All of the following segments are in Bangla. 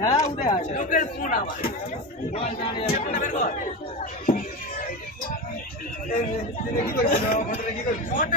হ্যাঁ উঠে আছে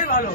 ভালো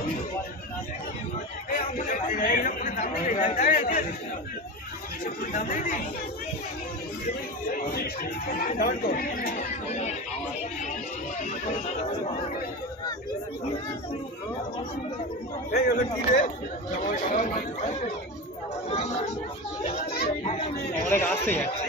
অনেক আসতে যাচ্ছে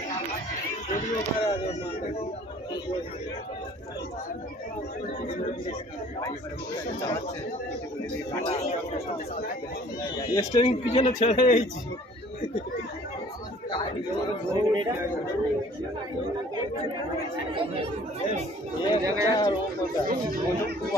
স্টিয়ারিং পিছনে ছেড়ে দিয়েছি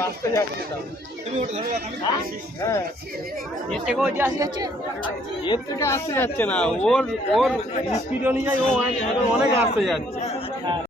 আসতে যাচ্ছে হ্যাঁ এর থেকে ওই যে আসতে যাচ্ছে এর থেকে আসতে যাচ্ছে না ওর ওর স্পিড অনুযায়ী ও অনেক আসতে যাচ্ছে